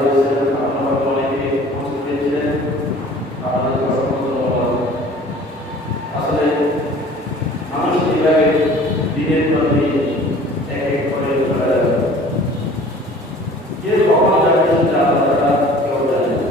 দিয়েছেন, আপনারা অনেকে উপস্থিত হয়েছিলেন, আপনাদের অসংখ্য ধন্যবাদ। আসলে মানুষ কিভাবে দিনের পর দিন এক এক করে চলে যাবে, কে কখন যাবে সেটা আপনারা কেউ জানে না।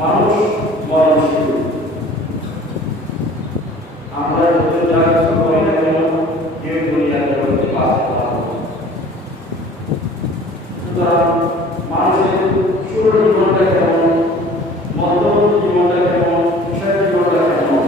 মানুষ মরণশীল, আমরা যত যা কিছু করি না কেন কেউ দুনিয়ার জগতে বাঁচতে পারবো না। সুতরাং মানুষের শুরু জীবনটা কেমন, মধ্যবর্তী জীবনটা কেমন, শেষ জীবনটা কেমন,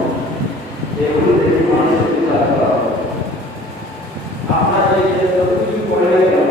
এগুলো দেখে মানুষের বিচার করা হবে। আমরা যে যত কিছু করে না কেন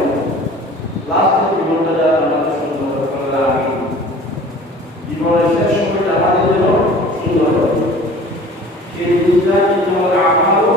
লাস্টের জীবনটা যারা আমাদের সুন্দর করে, আমি জীবনের শেষ সময়টা আমাদের জন্য সুন্দর হবে। সেই জিনিসটা কিন্তু আমাদের আমারও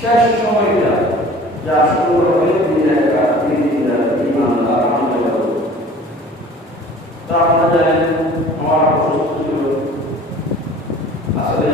শেষ সময়টা যা সুন্দর হবে ইমানদার আমাদের। তা আপনারা জানেন আমার অসুস্থ ছিল, আসলে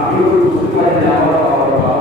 আমিও বুঝতে পারি না আমার বাবা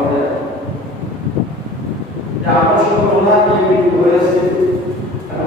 যে আমার সঙ্গে ওনার যে মৃত্যু হয়েছে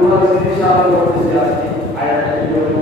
ওনার স্মৃতি সাধন করতেছে। আজকে আয়াতটা কি বলবো,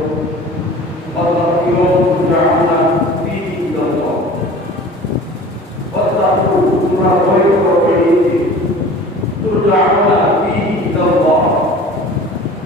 তোমরা ভয় করো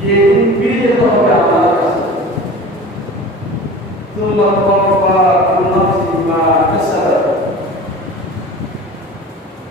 যেদিন ফিরে যেতে হবে আল্লাহর কাছে।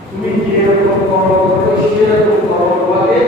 তুমি যেরকম কর্ম করো সেরকম কর্মকে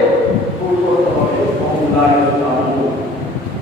ভুল করতে হবে।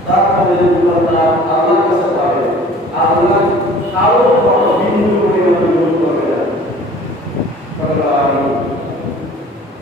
তারপরে আল্লাহর কাছে পাবে, আল্লাহ কারো কোনো বিন্দু পরিমাণ ভুল করবে না।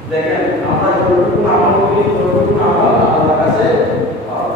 দেখেন আমরা যতটুকু আমল করি ততটুকু আমল আল্লাহর কাছে পাবো।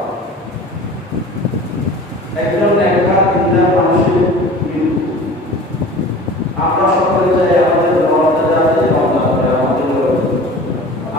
একজন একটা তিনটা মানুষের মৃত্যু, আমরা সকলে চাই আমাদের রমজান যাতে রমজান করে আমাদের,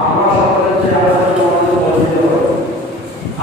আমরা সকলে চাই আমাদের মসজিদে হবে,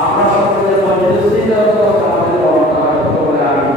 আমরা সকলে মসজিদে সিজদা করতে আমাদের রমজান করে। আমি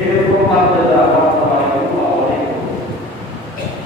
এরকম বাচ্চা যা বাচ্চা হয় কিন্তু অনেক,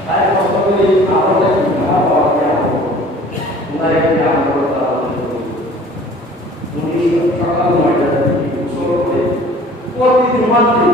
তাই কষ্ট করি আমরা সকাল ৯টা থেকে গোসল করে প্রতি জুমাতে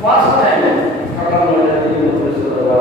ফার্স্ট টাইম সকাল ৯টা থেকে গোসল করা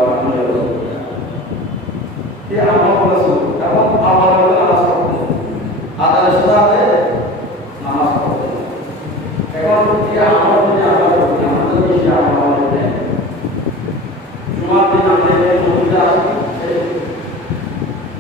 আমার বলেছে এবং আবার নামাজ পড়তে আদারের সাথে নামাজ পড়তে। এখন কি আমার যদি আমরা করতে আমাদের বেশি আমার জুমার দিন আমাদের মসজিদে আসি,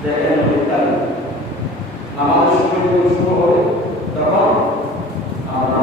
দেখেন আমাদের সময় শুরু হবে তখন আমরা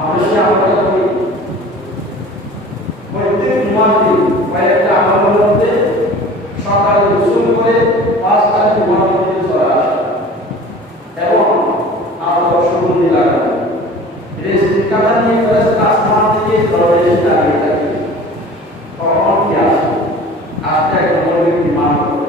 আমরা করি প্রত্যেক জুমার দিন কয়েকটা আমাদের মধ্যে সকালে গোসল করে ৫টা জুমার মধ্যে চলে আসে এবং আমরা সুগন্ধি লাগানো রেস্ট্রিকাটা নিয়ে ফেরেশতা আসমান থেকে দরজা দাঁড়িয়ে থাকে। কখন কি আসে আসতে একটা ব্যক্তি মান করে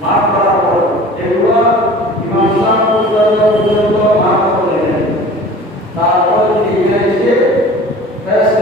মাফ করার পর এগুলো ইমাম সাহেব পর্যন্ত মাফ করে দেন। তারপর এখানে এসে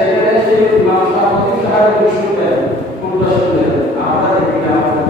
এখানে এসে ইমাম সাহেব শুনবেন, কোনটা শুনবেন আমরা এখানে আমাদের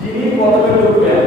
যিনি প্রথমে ঢুকবেন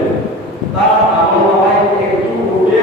তার আমল নামায় একটু উঠে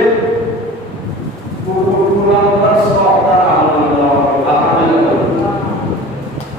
সব তার আমল দেওয়া হবে।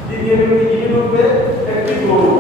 দ্বিতীয় ব্যক্তি যিনি ঢুকবে একটি গরু,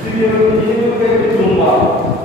তৃতীয় ব্যক্তি যিনি ঢুকবে একটি দুম্বা।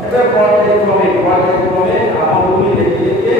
এটা পর্যায়ক্রমে আমলগুলি রেখে রেখে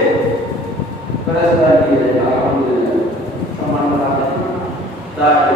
ফেরেশতা দিয়ে যায়। আলহামদুলিল্লাহ, সম্মান করা তাই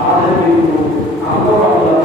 আমাদের কিন্তু আমরা আল্লাহ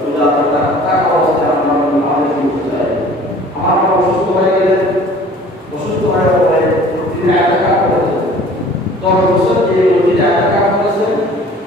সুবহানাহু টাকা অবস্থায় আমরা আমাদের কিন্তু চাই। আমার অসুস্থ হয়ে গেলে অসুস্থ হয়ে পড়ে তিনি একা করেছেন 10 বছর যে মসজিদে একা করেছেন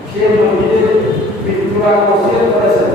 সে মসজিদে মৃত্যুর ওসিয়ত করেছেন,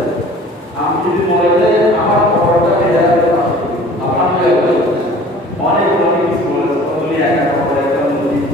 আমি যদি মরে যাই আমার খবরটা বেড়ে যাবে আপনার অনেক অনেক কিছু বলেছেন। উনি একা করে একটা মসজিদ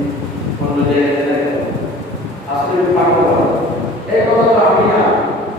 অন্য জায়গায় আসলে পাগল এই কথাটা আমি না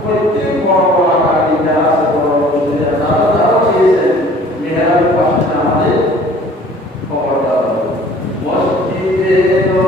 প্রত্যেক বড় বড় আকার যারা আছে বড় বড় তারাও চেয়েছেন মেহরাবের পাশে আমাদের খবরটা মসজিদে তো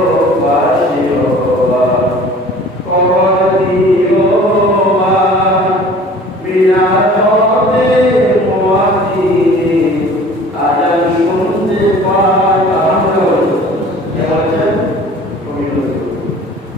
বাসিও খবর দিও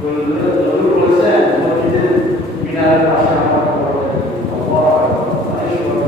নবী বলেছেন মসজিদের মিনারের পাশে আমার কবর আছে। আল্লাহু আকবার। মানে শুনুন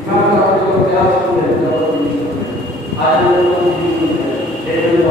ইমাম সাহেব যখন তেলাওয়াত করলেন তখন তিনি শুনলেন আয়াতের মধ্যে তিনি শুনলেন এই জন্য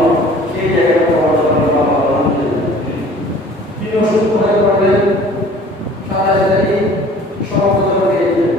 সেই জায়গাটা কবর করার বাবা আলহামদুলিল্লাহ তিনি অসুস্থ হয়ে পড়লেন সারাসারি সমস্ত পেয়েছেন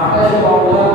28 রমজান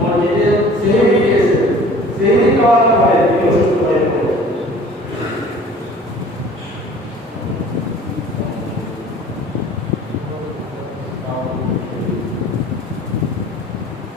মসজিদে সেহরি দিয়েছে সেহরি খাওয়ার পরে তিনি অসুস্থ হয়ে পড়লেন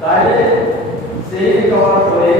তাহলে সেই খাওয়ার পরে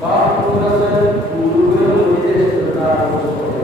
বাপ করেছেন গুরুগুলো মসজিদে এসে তার অবস্থা করে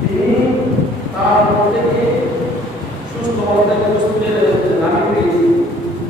তিনি তারপর থেকে সুস্থ অবস্থায় উপস্থিত হয়েছেন। আমি পেয়েছি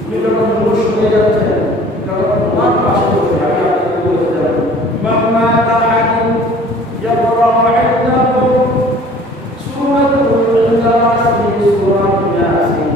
উনি যখন মুমূর্ষু হয়ে যাচ্ছেন তখন ওনার পাশে বসে আমি আপনাকে বলেছিলাম মাম্মা তাহাকিম ইয়াকরাউ ইনদাহু সূরাতুল ইখলাস সূরাতুল ইয়াসিন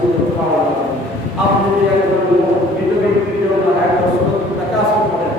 দিচ্ছে খাওয়া আপনি যদি একজন মৃত ব্যক্তির জন্য একটা সুরক্ষিত কাজ করেন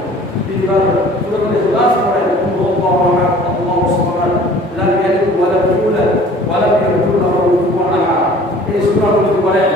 তিনবার সুরক্ষিত ক্লাস করেন আল্লাহু আহাদ আল্লাহু সামাদ লাম ইয়ালিদ ওয়া লাম ইউলাদ ওয়া লাম ইয়াকুল লাহু কুফুয়ান আহাদ এই সূরাগুলো পড়েন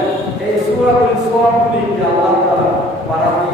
এই সূরাগুলো সবগুলি আল্লাহ তাআলা বাড়াতে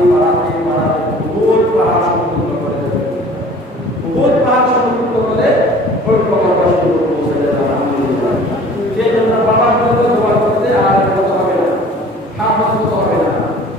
বহুত পাহাড় সমতুল্য করে দেবেন বহুত পাহাড় সমতুল্য করে ওই প্রকাশ পৌঁছে যাবে আলহামদুলিল্লাহ সেই জন্য বাবার জন্য দোয়া করতে আর কথা হবে না হাফেজ হতে হবে না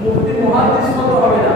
মুফতি মুহাদ্দিস হতে হবে না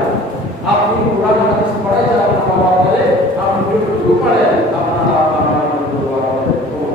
আপনি কোরআন হাদিস পড়াই যা আপনার বাবা বলে আপনি যতটুকু পারেন আপনারা আপনার দোয়া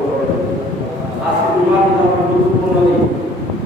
করেন আজকে জুমার দিন আপনার গুরুত্বপূর্ণ দিন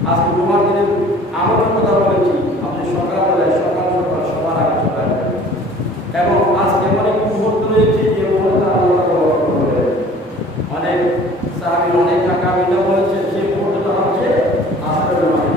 আজকে জুমার দিনে আমাদের কথা বলেছি আপনি সকালবেলায় সকাল সবার আগে চলে আসবেন এবং আজকে এমন একটি মুহূর্ত রয়েছে যে মুহূর্তে আল্লাহ করবে অনেক সাহাবী অনেক আকাবিরা বলেছে সেই মুহূর্তটা হচ্ছে আসরের নামাজ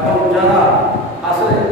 এবং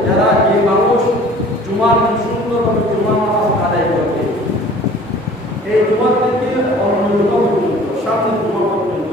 যারা যে মানুষ জুমার সুন্দরভাবে জুমার নামাজ আদায় করবে এই জুমার থেকে অন্য জুমা পর্যন্ত সামনে জুমা পর্যন্ত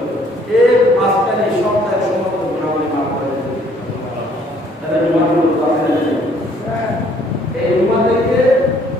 এই মাঝখানে সপ্তাহের সমস্ত গুণাবলী মাফ করে দেবে তাহলে জুমাগুলো কাছে এই জুমা থেকে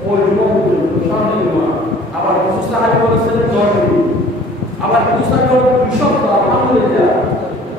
ওই জুমা পর্যন্ত সামনে জুমা আবার কিছু সাহাবী বলেছেন 10 দিন আবার কিছু সাহাবী বলেছেন 2 সপ্তাহ আলহামদুলিল্লাহ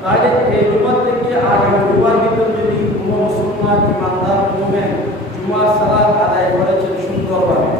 তাহলে এই জুমা থেকে আগামী জুমার ভিতর যদি কোনো মুসলমান ইমানদার মুমিন জুমার সালাত আদায় করেছেন সুন্দরভাবে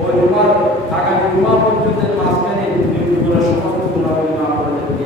ওই জুমার আগামী জুমা পর্যন্ত মাঝখানে জীবনের সমস্ত গুণাবলী মাফ করে দেবে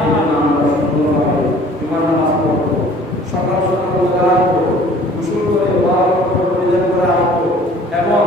এই জন্য আমরা সুন্দরভাবে জুমার নামাজ পড়ব সকাল সকাল আসবো গোসল করে পরিধান করে আসবো এবং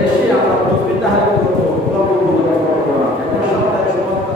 এসে আমরা তসবিহ তাহলিল করবো এখন সপ্তাহে সমস্ত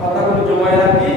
কথাগুলো জমায় রাখি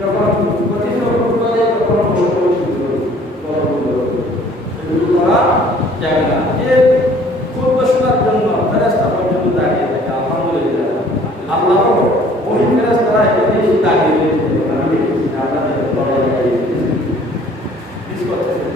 যখন কথিত করে তখন করা যাবে না যে খুতবা শোনার জন্য ফেরেশতা পর্যন্ত দাঁড়িয়ে থাকে আলহামদুলিল্লাহ আল্লাহ ওই ফেরেশতারা এখানে এসে দাঁড়িয়ে রয়েছে আমি আপনাদের লিস্ট করতেছেন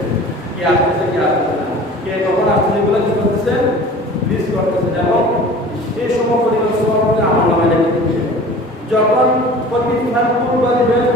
কে আসতেছে কে আসতেছে না কে কখন আসতেছে এগুলো কি করতেছেন লিস্ট করতেছেন এবং এই সময় পরিমাণ সবকে আমার নামে লিখে দিচ্ছে যখন প্রতিষ্ঠান পূর্ব দিবেন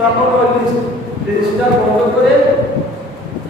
তখন ওই রেজিস্টার বন্ধ করে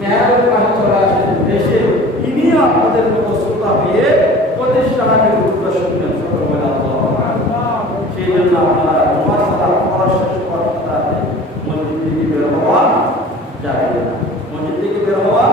মেহরাবের পাশে চলে আসেন এসে ইনি আপনাদের মতো শ্রোতা হয়ে প্রতিষ্ঠানের উত্তর শুনবেন সকল বলে আল্লাহ সেই জন্য আপনারা জুমার সালাত পড়া শেষ করতে মসজিদ থেকে বের হওয়া যাবে না মসজিদ থেকে বের হওয়া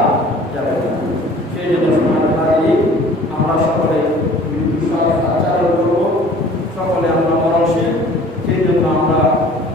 যাবে না সেই জন্য সমাজে আমরা সকলে আচরণ করব সকলে আমরা মরণশীল সেই জন্য আমরা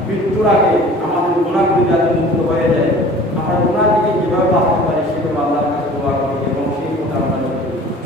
মৃত্যুর আগে আমাদের গুণাগুলি যাতে মুক্ত হয়ে যায় আমরা গুণা থেকে যেভাবে বাঁচতে পারি সেভাবে আল্লাহর কাছে দোয়া করি এবং সেই কথা আমরা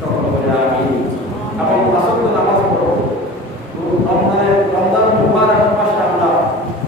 সকল বলে আমি এবং আসল নামাজ পড়ব রমজান মুবারক মাসে আমরা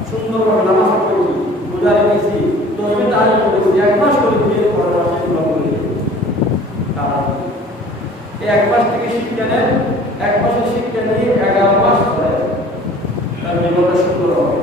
সুন্দরভাবে নামাজ পড়েছি রোজা রেখেছি তসবিহ তাহলিল করেছি 1 মাস করে দিয়ে পরের মাসে গুলো করি এই 1 মাস থেকে শিক্ষা নেন 1 মাসের শিক্ষা নিয়ে 11 মাস পরে তার জীবনটা সুন্দর হবে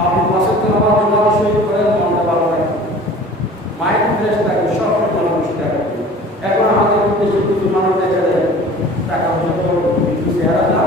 আপনি মাসের তো আমার জন্য অবশ্যই করেন মনটা ভালো লাগে মাইন্ড ফ্রেশ থাকে সব জন্য খুশি থাকে এখন আমাদের দেশে কিছু মানুষ দেখা যায় টাকা পয়সা কিছু চেহারাটা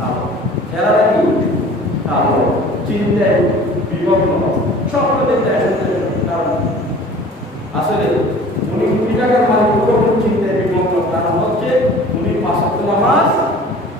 ভালো চেহারাটা কি ভালো চিন্তায় বিভক্ত সকল দেখায় কারণ আসলে উনি কোটি টাকার মালিক পুরো চিন্তায় বিভক্ত কারণ হচ্ছে উনি 5 ওয়াক্ত নামাজ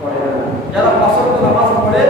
পড়ে না যারা 5 ওয়াক্ত নামাজ পড়ে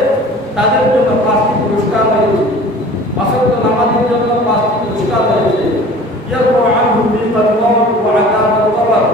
তাদের জন্য 5টি পুরস্কার রয়েছে 5 ওয়াক্ত নামাজের জন্য 5টি পুরস্কার রয়েছে يرفع عنه ضيق الموت وعذاب القبر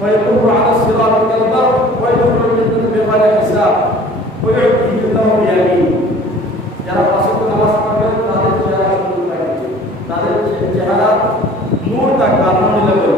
ويمر على الصراط كالبرق ويدخل الجنة بغير حساب ويعطيه الله بيمينه যারা 5 ওয়াক্ত নামাজ পড়বেন তাদের চেহারা সুন্দর থাকবে তাদের চেহারা নূর থাকবে আলহামদুলিল্লাহ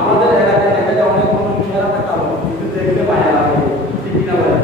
আমাদের এলাকায় দেখা যায় অনেক মানুষ চেহারাটা কালো কিন্তু দেখলে মায়া লাগে ঠিক না বলে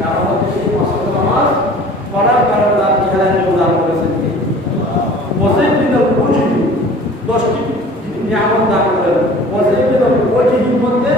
কারণ হচ্ছে সেই 5 ওয়াক্ত নামাজ পড়ার কারণে তার চেহারায় নূর দান করেছেন ওয়াসাইদিনাল ওয়াজহি 10টি নিয়ামত দান করেন ওয়াসাইদিনাল ওয়াজহির মধ্যে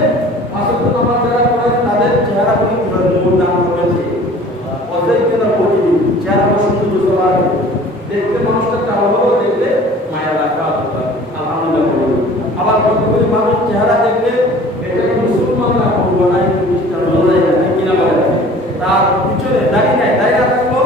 5 ওয়াক্ত নামাজ যারা পড়েন তাদের চেহারাগুলি নূর দান করেছে ওয়াসাইদিনাল ওয়াজহি চেহারা সুন্দর সবার দেখতে মানুষটা কালো দেখলে মায়া লাগে আলহামদুলিল্লাহ আবার কতগুলি মানুষ চেহারা দেখলে এটা মুসলমান না করবো না খ্রিস্টান বলা যায় না কিনা বলে তার পিছনে দাঁড়িয়ে নাই দাঁড়িয়ে থাকলো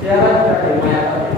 চেহারাটাকে মায়া থাকে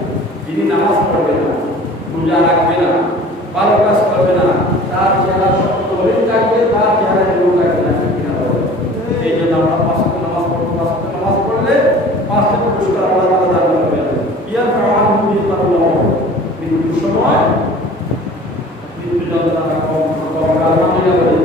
দুনিয়া করে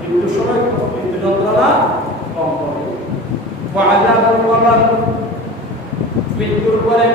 মৃত্যুর সময় মৃত্যু যন্ত্রণা কম হবে। ওয়াজাবুল কবর, মৃত্যুর পরে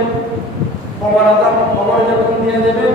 কবর আযাব, কবরে যখন নিয়ে যাবেন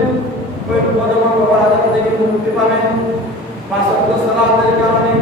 ওই যখন কবর আযাব থেকে মুক্তি পাবেন পাঁচ ওয়াক্ত সালাতের কারণে।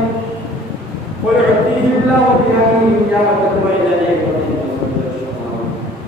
ওয়াইউতিহিল্লাহু বিহাদিহি কিয়ামাতাল ময়দানে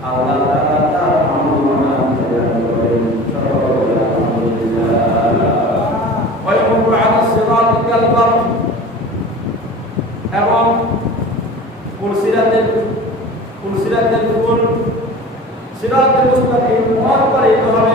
আল্লাহ তাআলা তার আমলনামা প্রদান করেন। ওয়াইমুরু আলা সিরাতি কাল বারক, এবং পুলসিরাতের উপর সিরাতুল মুস্তাকিম পার করে যেতে হবে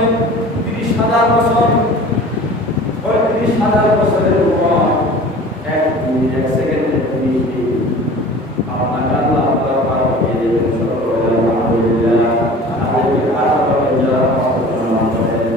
30,000 বছর। ওই 30,000 বছরের উপর এক মিনিট এক সেকেন্ডের দৃষ্টি আপনাকে আল্লাহ তাআলা পার করে দেবেন। আলহামদুলিল্লাহ। আমাদের আশীর্বাদ যারা পাওয়া করেন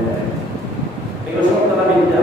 এগুলো সত্য না মিথ্যা?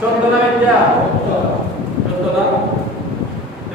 সত্য না মিথ্যা? সত্য না?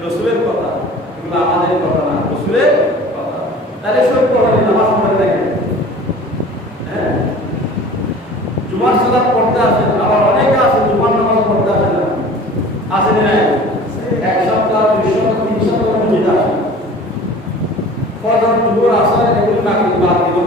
রাসূলের কথা, এগুলো আমাদের কথা না, রাসূলের কথা। তাহলে সত্য হলে নামাজ পড়ে দেখেন, হ্যাঁ, জুমার সালাত পড়তে আসেন, আবার অনেকে আছে জুমার নামাজ পড়তে আসে না, আসেন না? এক সপ্তাহ 2 সপ্তাহ 3 সপ্তাহ মসজিদে আসে, ফজর জোহর আসর এগুলো মাগরিব বাদ দিল,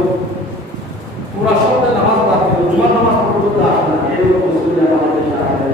পুরো সপ্তাহ নামাজ বাদ দিল, জুমার নামাজ পড়তে আসে না। এরকম মুসলিম আমাদের সাথে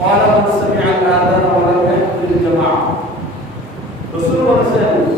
قال من سمع الآذان ولم يحضر الجماعة رسول الله صلى الله عليه وسلم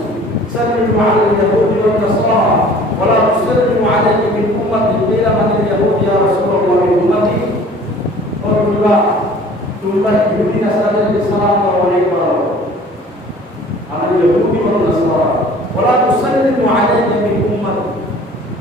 سلموا على اليهود والنصارى ولا تسلموا علي من أمتي قيل من اليهود يا رسول الله من أمتي قالوا ثم يهودي نسأل السلام عليكم على اليهود والنصارى ولا تسلموا علي من أمتي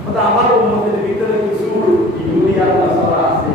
هذا أمر أمتي الفكرة كسور يهودي والنصارى আছে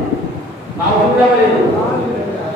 নাউযু বিল্লাহ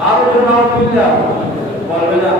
আরো নাউযু বিল্লাহ বলবে না,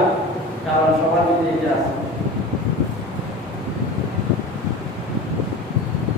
কারণ সবার দিকে আছে।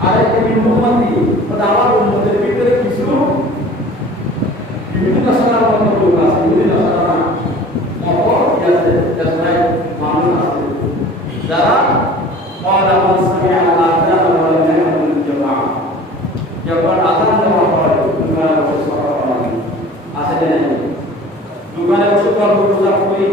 আরেকটা উম্মতি মানে আমার উম্মতের ভিতরে কিছু বিভিন্ন নাসারার মতো লোক আছে, বিভিন্ন নাসারা মত আছে, যারা মানুষ আছে যারা ওয়ালা মাসমি'a আল-আযান ওয়া lam ইয়াহমুল জামাআ, যখন আযান দেওয়া হয় দোকানে বসে আছে না, দোকানে বসে রোজা করি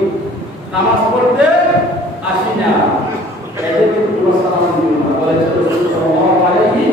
নামাজ পড়তে আসি না, এদেরকে তোমরা সালাম দিও না। বলেছে রাসূল সাল্লাল্লাহু আলাইহি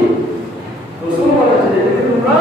রাসূল বলেছে এদেরকে তোমরা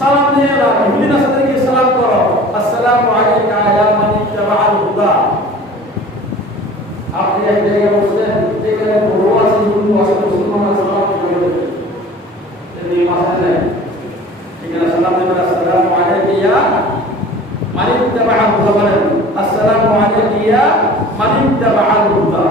সালাম দিও না, ইহুদি নাসারাকে সালাম করো, আসসালামু আলাইকা ইয়া মান ইত্তাবা'আল হুদা। আপনি এক জায়গায় বসেন, যেখানে বড় আছে হিন্দু আছে মুসলমান সালাম দিবেন, এই মাসে এখানে সালাম দিবেন, আসসালামু আলাইকা ইয়া মান ইত্তাবা'আল হুদা, বলেন আসসালামু আলাইকা ইয়া মান ইত্তাবা'আল হুদা।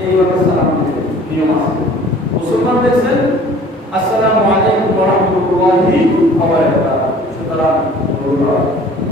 এইভাবে সালাম দিবেন, নিয়ম আছে। মুসলমান দেখছেন আসসালামু আলাইকুম ওয়া রাহমাতুল্লাহি ওয়া বারাকাতুহু। সুতরাং বলুন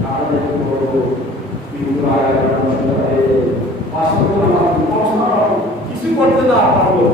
আমাদের বড় বিন্দু আগে কিছু করতে না পারবো,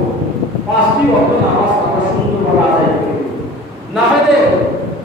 5টি ওয়াক্ত নামাজ আমরা সুন্দরভাবে আদায় করি, না হলে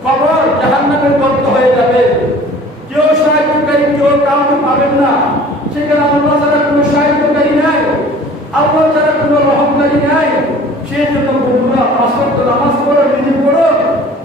কবর জাহান্নামের গর্ত হয়ে যাবে। কেউ সাহায্যকারী কেউ কাউকে পাবেন না, সেখানে আল্লাহ ছাড়া কোনো সাহায্যকারী নাই, আল্লাহ ছাড়া কোনো রহমকারী নাই। সেই জন্য বন্ধুরা 5 ওয়াক্ত নামাজ পড়ো, নিজে পড়ো,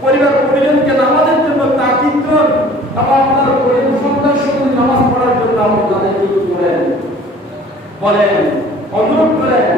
পরিবার পরিজনকে নামাজের জন্য তাকিদ করুন, আবার আপনার পরিবার সন্তান সঙ্গে নামাজ পড়ার জন্য আপনি তাদেরকে করেন, বলেন, অনুরোধ করেন,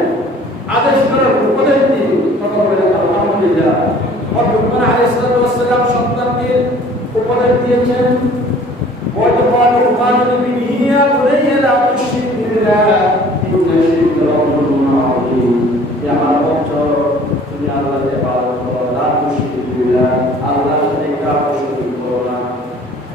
আদেশ করেন, উপদেশ দিন। কথা বলেন আলহামদুলিল্লাহ। লুকমান আলাইহিস সালাম সন্তানকে উপদেশ দিয়েছেন, وَقَالَ لُقْمَانُ لِابْنِهِ يَا بُنَيَّ لَا تُشْرِكْ بِاللَّهِ إِنَّ الشِّرْكَ لَظُلْمٌ عَظِيمٌ। হে আমার বৎস, তুমি আল্লাহকে ইবাদত করো, লা তুশরিক বিল্লাহ, আল্লাহর সাথে কাউকে শরীক করো না,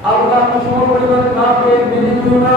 আল্লাহকে সমপরিমাণ কাউকে মেনে নিও না।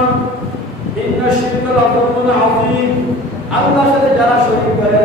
ইন্না শিরকা লাযুলমুন আযীম, আল্লাহর সাথে যারা শরীক করে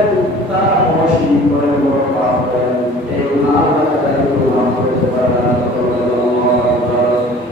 তারা বড় শিরক করে, বড় পাপ করে। এই গুনাহ আল্লাহ তাআলা ক্ষমা করতে পারে না।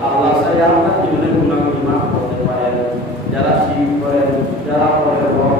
আল্লাহ সাথে আপনার জীবনের গুনাহগুলো মাফ করতে পারেন। যারা শিরক করে, যারা করে বড়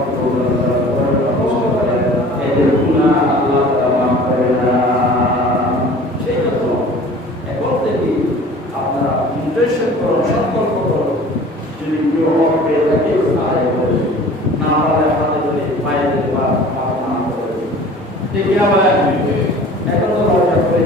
করে এদের গুনাহ আল্লাহ তাআলা মাফ করে না। সেই জন্য এখন থেকে আপনারা ইন্টেনশন করুন, সংকল্প করুন, যদি কেউ হক পেয়ে থাকে আদায় করে, না পারে আমাদের যদি পায়ে দিতে বা না করে ঠিক আছে। এখন তো লজ্জা করে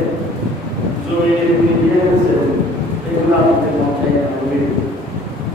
জমিনের দিয়ে দিয়েছেন, এগুলো এগুলো আমাদের মন চাই না,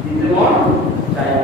দিতে মন চাই না।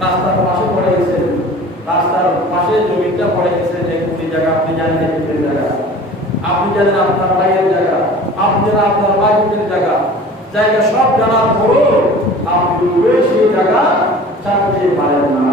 রাস্তার পাশে পড়ে গেছে, রাস্তার পাশে জমিটা পড়ে গেছে, যে কোন জায়গা আপনি জানেন কোন জায়গা, আপনি জানেন আপনার ভাইয়ের জায়গা, আপনি জানেন আপনার ভাইয়ের জায়গা, জায়গা সব জানার পরও আপনি সেই জায়গা ছাড়তে পারেন না।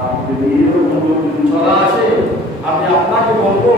আপনি যদি চলা আসে, আমি আপনাকে বলবো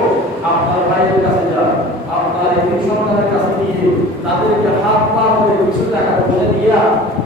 আপনার ভাইয়ের কাছে যান, আপনার এই সন্তানের কাছে নিয়ে তাদেরকে হাত পা করে কিছু টাকা বলে দিয়া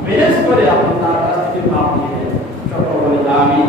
ম্যানেজ করে আপনি তার কাছ থেকে মাপ নিয়ে নেন। সকল বলে আমিন।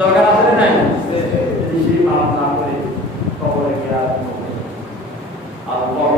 দরকার আছে নাই? যদি সেই মাপ না করে কবরে গিয়ে আল্লাহ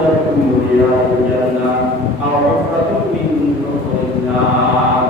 রাব্বুল জান্নাহ আর রাব্বুল নার।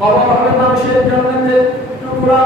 কবর হলো মানুষের জান্নাতের টুকরা।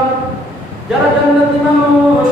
যারা জান্নাতি মানুষ,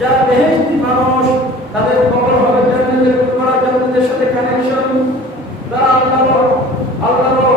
যারা বেহেশতি মানুষ, তাদের কবর হবে জান্নাতের টুকরা, জান্নাতের সাথে কানেকশন। তারা আল্লাহর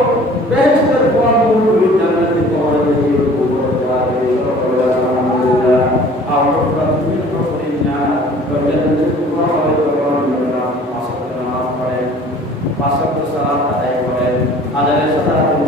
বেহেশতের কোরআন জান্নাতের কবরে গিয়ে কবর যাবে। সকলে আলহামদুলিল্লাহ। আর রাব্বুল নার জান্নাতের টুকরা হবে পাঁচ ওয়াক্ত সালাত আদায় করেন, আদায়ের সাথে আপনি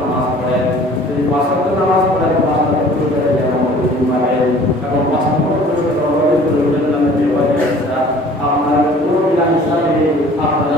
নামাজ পড়েন, যদি পাঁচ ওয়াক্ত নামাজ পড়েন, পাঁচ ওয়াক্ত করে জান্নাত পাবেন। এবং পাঁচ ওয়াক্ত আপনার পুরো বিনা হিসাবে আপনারা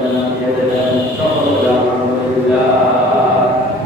জান্নাত দিয়ে দেবেন। সকলে আলহামদুলিল্লাহ।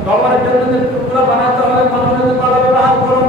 কবরের জান্নাতের টুকরা বানাতে হলে মানুষের ভালো ব্যবহার করুন,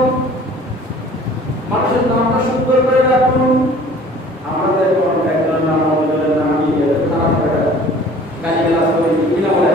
মানুষের নামটা সুন্দর করে রাখুন। আমাদের কোন একজন নাম আমাদের নাম নিয়ে খারাপ করে গালিগালাজ করে কিনা বলে,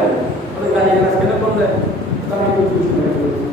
ওই গালিগালাজ কেন করলে আমি কিছু শুনে ফেলেছি।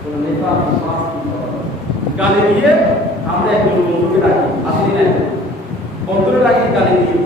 কোন নেতা গালি দিয়ে আমরা একজন বন্ধুকে ডাকি, আসি না বন্ধুকে ডাকি গালি দিয়ে,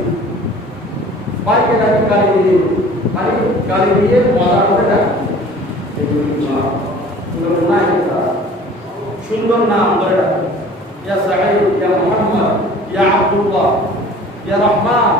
ভাইকে ডাকি গালি দিয়ে, গালি দিয়ে মজা করে ডাকি। সুন্দর নাম ধরে ডাকি, ইয়া সাঈদ, ইয়া মুহাম্মদ, ইয়া আব্দুল্লাহ, ইয়া রহমান,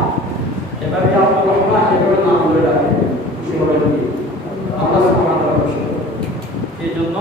এবার ইয়া আব্দুর রহমান, এভাবে নাম ধরে ডাকি। খুশি হবেন কি? আল্লাহ সুবহানাহু ওয়া তাআলা। এই জন্য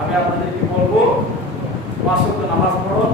আমি আপনাদেরকে বলবো, পাঁচ ওয়াক্ত নামাজ পড়ুন,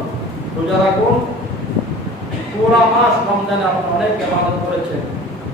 রোজা রাখুন। পুরা মাস রমজানে আপনারা অনেক ইবাদত করেছেন,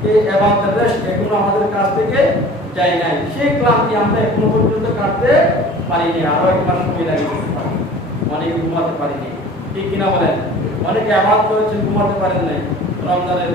এই ইবাদতের রেশ এগুলো আমাদের কাছ থেকে যায় নাই। সেই ক্লান্তি আমরা এখনো পর্যন্ত কাটতে পারিনি, আরো এক মাস সময় লাগে, অনেক ঘুমাতে পারিনি, ঠিক কিনা বলেন? অনেকে ইবাদত করেছেন, ঘুমাতে পারেন নাই, রমজানের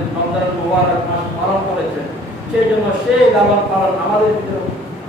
মুবারক মাস পালন করেছেন। সেই জন্য সেই ইবাদত পালন আমাদের ভিতরে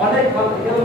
অনেক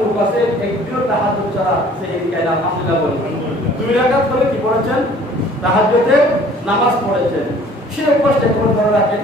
লোক আছে, একদিনও তাহাজ্জুদ ছাড়া সেই কায়দা আলহামদুলিল্লাহ বলেন। 2 রাকাত করে কি পড়েছেন? তাহাজ্জুদের নামাজ পড়েছেন। সেই অভ্যাসটা করে ধরে রাখেন।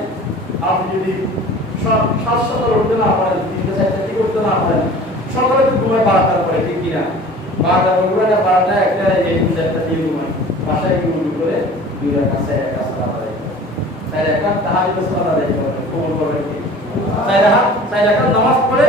আপনি যদি সাত সকাল উঠতে না পারেন, 3-4টা কি করতে না পারেন, সকালে তো ঘুমায় 12টার পরে, ঠিক কিনা? 12টার পরে 12টা একটা এই একটা দিয়ে ঘুমায়, বাসায় ঘুম করে 2 রাকাত 4 রাকাত সালাত আদায় করেন, 4 রাকাত তাহাজ্জুদ সালাত আদায় করেন, কবুল করবেন কি? 4 রাকাত নামাজ পড়ে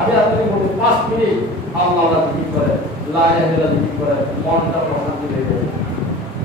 আমি আপনাকে বলবো 5 মিনিট আল্লাহর জিকির করেন, লা ইলাহা ইল্লাল্লাহ জিকির করেন, মনটা প্রশান্তি হয়ে যাবে।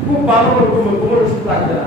খুব ভালো করে ঘুমের ওষুধ লাগবে না,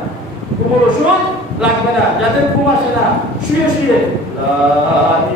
ঘুমের ওষুধ লাগবে না। যাদের ঘুম আসে না, শুয়ে শুয়ে লা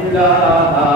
ইলাহা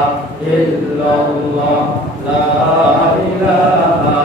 ইল্লাল্লাহ, লা ইলাহা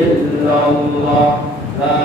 ইল্লাল্লাহ, লা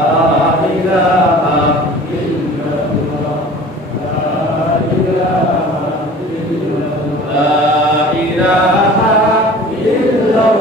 ইলাহা ইল্লাল্লাহ, লা ইলাহা ইল্লাল্লাহ, লা ইলাহা ইল্লাল্লাহ।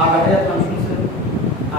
আবে হায়াত নাম শুনছেন?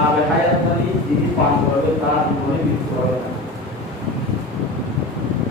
আবে হায়াত মানে যিনি পান করবে তার জীবনে মৃত্যু হবে না।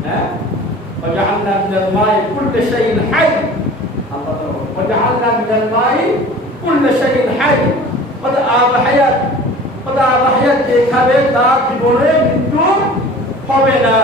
হ্যাঁ, ওয়াজআলনা মিনাল মাই কুল্লি শাইইন হাই, আল্লাহ তাআলা ওয়াজআলনা মিনাল মাই কুল্লি শাইইন হাই। আবে হায়াত যে খাবে তার জীবনে মৃত্যু হবে না।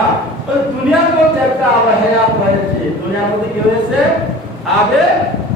ওই দুনিয়ার মধ্যে একটা আবে হায়াত রয়েছে, দুনিয়ার মধ্যে কি হয়েছে? আবে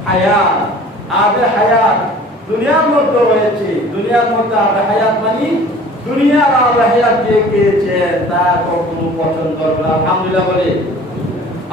হায়াত, আবে হায়াত দুনিয়ার মধ্যে রয়েছে। দুনিয়ার মধ্যে আবে হায়াত মানে দুনিয়ার আবে হায়াত যে পেয়েছে তা কখনো পছন্দ করবে না। আলহামদুলিল্লাহ বলে,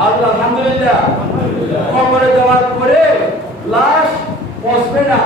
আল্লাহ আলহামদুলিল্লাহ। কবরে যাওয়ার পরে লাশ পচবে না,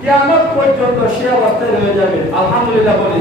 কিয়ামত পর্যন্ত সে অবস্থায় রয়ে যাবে। আলহামদুলিল্লাহ বলে।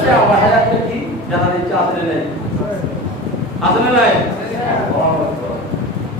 সে আবে হায়াতটা কি জানার ইচ্ছা আছে না? আছে না?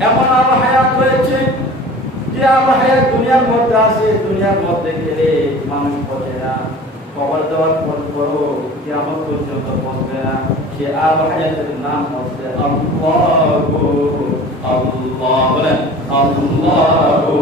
এমন আবে হায়াত রয়েছে যে আমার হায়াত দুনিয়ার মধ্যে আছে, দুনিয়ার মধ্যে গেলে মানুষ পড়ে না, কবর দেওয়ার পরও কিয়ামত পর্যন্ত পৌঁছবে না। সে আর হায়াতের নাম হচ্ছে আল্লাহু আল্লাহ। বলেন আল্লাহু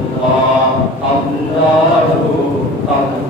আল্লাহ আল্লাহু আল্লাহ আল্লাহু আল্লাহ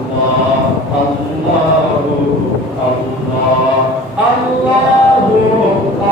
আল্লাহু আল্লাহ আল্লাহু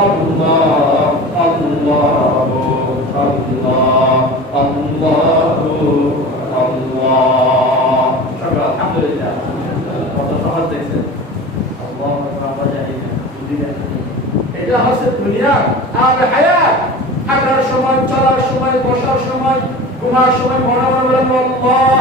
আল্লাহ আল্লাহু আল্লাহ। সবাই আলহামদুলিল্লাহ। কত সহজ দেখছেন? আল্লাহু আকবার জানি না, বুঝি না। এটা হচ্ছে দুনিয়া আর হায়াত। হাঁটার সময়, চলার সময়, বসার সময়, ঘুমার সময় মনে মনে বলেন আল্লাহ,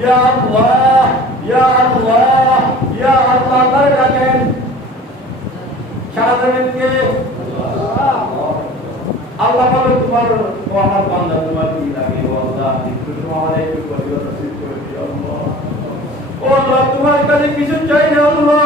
ইয়া আল্লাহ, ইয়া আল্লাহ, ইয়া আল্লাহ করে ডাকেন। সারা দেবেন কে? আল্লাহ বলে তোমার ও আমার বান্দা তোমার কি লাগে? ও আল্লাহ একটু তোমার একটু করিও নসিব করে দিও আল্লাহ। ও আল্লাহ তোমার কাছে কিছু চাই না আল্লাহ।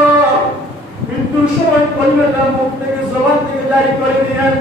মৃত্যুর সময় কলিমাটা মুখ থেকে জবান থেকে জারি করে দিলেন।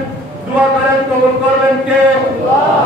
দোয়া করেন, কবুল করবেন কে? আল্লাহ।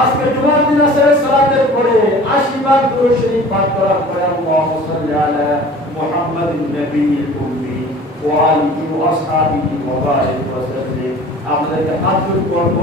আজকে জুমার দিন আছে, সালাতের পরে 80 বার দুরূদ শরীফ পাঠ করার পরে আল্লাহুম্মা সাল্লি আলা মুহাম্মাদিন নবিয়্যিল উম্মি ওয়া আলিহি ওয়া আসহাবিহি ওয়া বারিক ওয়া সাল্লিম। আমাদেরকে হাত জোড় করব,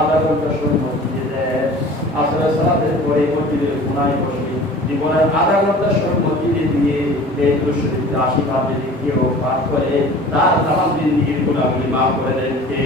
আধা ঘন্টা সময় মসজিদে দেন। আসলে সালাতের পরে মসজিদে গুনায় বসি, জীবনের আধা ঘন্টা সময় মসজিদে দিয়ে এই দুরূদ শরীফ 80 বার যদি কেউ পাঠ করে তার তামাম জিন্দেগির গুনাহগুলি মাফ করে দেন কে?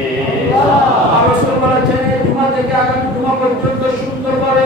আল্লাহ। আর রাসূল বলেছেন এই জুমা থেকে আগামী জুমা পর্যন্ত সুন্দরভাবে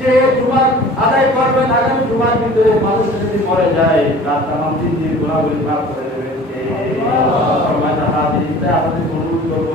যে জুমা আদায় করবেন, আগামী জুমার ভিতরে মানুষ যদি মরে যায় তার তামাম জিন্দেগির গুনাহগুলি মাফ করে দেবেন কে? আল্লাহ। হাদিসে আমাদের অনুরোধ করব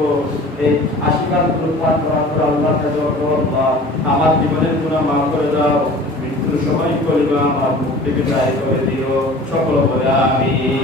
এই 80 বার দুরূদ পাঠ করার পর আল্লাহর কাছে দোয়া আল্লাহ আমার জীবনের গুনাহ মাফ করে দাও, মৃত্যুর সময় কলিমা আমার মুখ থেকে জারি করে দিও। সকল বলে আমিন।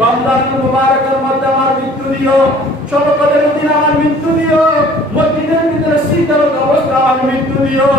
রমজান মুবারকের মধ্যে আমার মৃত্যু দিও, শবে কদরের দিন আমার মৃত্যু দিও, মসজিদের ভিতরে শীতল অবস্থা আমার মৃত্যু দিও।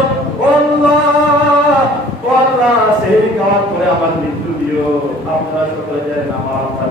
ও আল্লাহ, ও আল্লাহ সেই খাওয়ার পরে আমার মৃত্যু দিও। আপনারা সকলে জানেন আমার আব্বা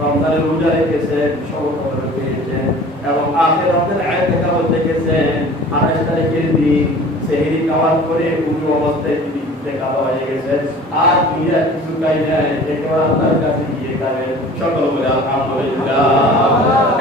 রমজানের রোজা রেখেছেন, শবে কদর পেয়েছেন এবং আখিরাতের ইতিকাফ দেখেছেন। 28 তারিখের দিন সেহরি খাওয়ার পরে উজু অবস্থায় তিনি দেখা হয়ে গেছেন, আর দুনিয়া কিছু খাই নাই, একেবারে আল্লাহর কাছে গিয়ে খাবেন। সকল বলে আলহামদুলিল্লাহ।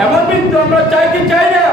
এমন মৃত্যু আমরা চাই কি চাই না?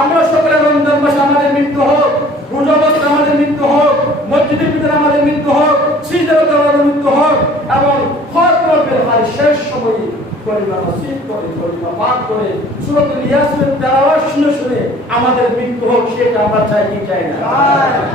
আমরা সকলে রমজান মাসে আমাদের মৃত্যু হোক, রোজা অবস্থায় আমাদের মৃত্যু হোক, মসজিদের ভিতরে আমাদের মৃত্যু হোক, সিজদাতে আমাদের মৃত্যু হোক এবং খতমের হার শেষ সময়ে কলিমা নসিব করে, কলিমা পাঠ করে সূরাতুল ইয়াসিনের তেলাওয়াত শুনে শুনে আমাদের মৃত্যু হোক, সেটা আমরা চাই কি চাই না?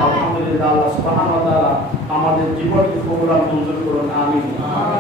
আলহামদুলিল্লাহ। আল্লাহ সুবহানাহু ওয়া তাআলা আমাদের জীবনকে কবুল মঞ্জুর করুন, আমিন।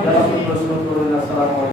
যারা প্রশ্ন করুন, আসসালামু আলাইকুম।